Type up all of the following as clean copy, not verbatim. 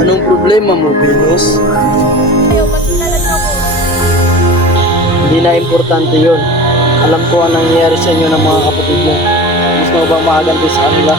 Anong problema mo, Venus? Ayaw, ba't kilala niyo ako? Hindi na importante yon. Alam ko ang nangyayari sa inyo ng mga kapatid mo. Gusto mo bang makaganti sa kanila?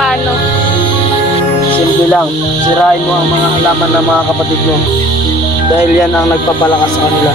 Paano? Simple lang, sirain mo ang mga halaman ng mga kapatid mo. Dahil yan ang nagpapalakas sa kanila.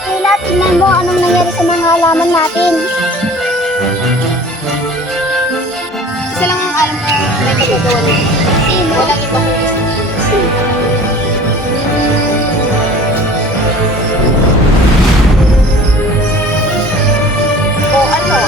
Stella, tingnan mo anong nangyari sa mga halaman natin. Isa lang ang alam ko may kagagawa nito. Sino? Walang iba kundi si O ano,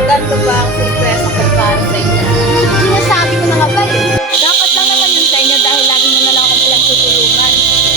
maganda ba ang surpresa ko para sa inyo? Sinasabi ko na nga ba eh. Dapat lang naman yun sa inyo dahil lagi nyo na lang akong pinagtutulungan.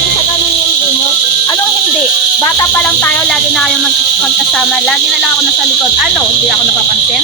Sa ganun yun, Venus. Anong hindi? Bata pa lang tayo, lagi na kayong magkasama. Lagi na lang ako nasa likod. Ano, hindi ako napapansin?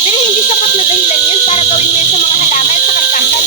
Pero hindi sapat na dahilan yun para gawin mo yun sa mga halaman at sa kalikasan.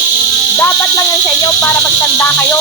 Dapat lang yun sa inyo para magtanda kayo.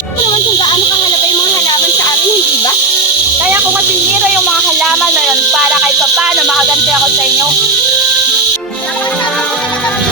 Ano naman kung gaano kahalaga yung mga halaman sa amin, hindi ba? Kaya kung matinira yung mga halaman na yun para kahit pa paano makaganti ako sa inyo. Sama-sama mo na kami.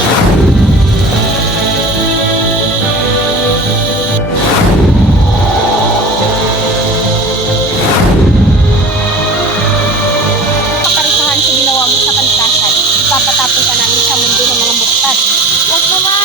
Kaparisahan sa ginawa mo sa kalikasan, ipapatapon ka namin sa mundo ng mga buktan. Huwag naman.